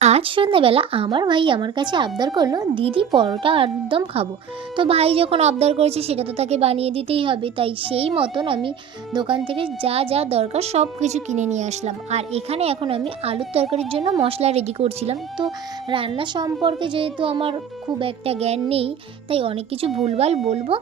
আজ সন্ধ্যাবেলা আমার ভাই আমার কাছে আবদার করলো, দিদি পরোটা আলুর দম খাবো। তো ভাই যখন আবদার করেছে সেটা তো তাকে বানিয়ে দিতেই হবে, তাই সেই মতন আমি দোকান থেকে যা যা দরকার সব কিছু কিনে নিয়ে আসলাম। আর এখানে এখন আমি আলুর তরকারির জন্য মশলা রেডি করছিলাম। তো রান্না সম্পর্কে যেহেতু আমার খুব একটা জ্ঞান নেই, তাই অনেক কিছু ভুলভাল বলবো।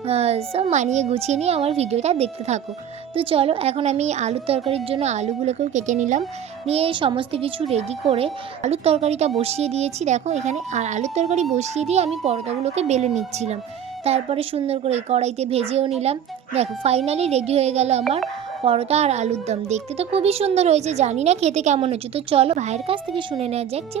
সব মানিয়ে গুছিয়ে নিয়ে আমার ভিডিওটা দেখতে থাকো। তো চলো, এখন আমি আলুর তরকারির জন্য আলুগুলোকেও কেটে নিলাম, নিয়ে সমস্ত কিছু রেডি করে আলুর তরকারিটা বসিয়ে দিয়েছি দেখো এখানে। আর আলুর তরকারি বসিয়ে দিয়ে আমি পরোটাগুলোকে বেলে নিচ্ছিলাম, তারপরে সুন্দর করে কড়াইতে ভেজেও নিলাম। দেখো ফাইনালি রেডি হয়ে গেল আমার পরোটা আর আলুর দম। দেখতে তো খুবই সুন্দর হয়েছে, জানি না খেতে কেমন হচ্ছে। তো চলো ভাইয়ের কাছ থেকে শুনে নেওয়া যাক যে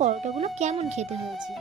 পরোটাগুলো কেমন খেতে হয়েছে।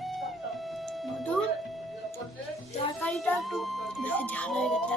তরকারিটা একটু বেশি ঝাল হয়ে গেছে।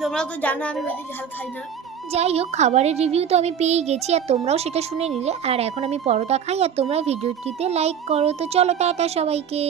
তোমরা তো জানো আমি বেশি ঝাল খাই না। যাই হোক, খাবারের রিভিউ তো আমি পেয়েই গেছি, আর তোমরাও সেটা শুনে নিলে। আর এখন আমি পরোটা খাই আর তোমরা ভিডিওটিতে লাইক করো। তো চলো টাটা সবাইকে।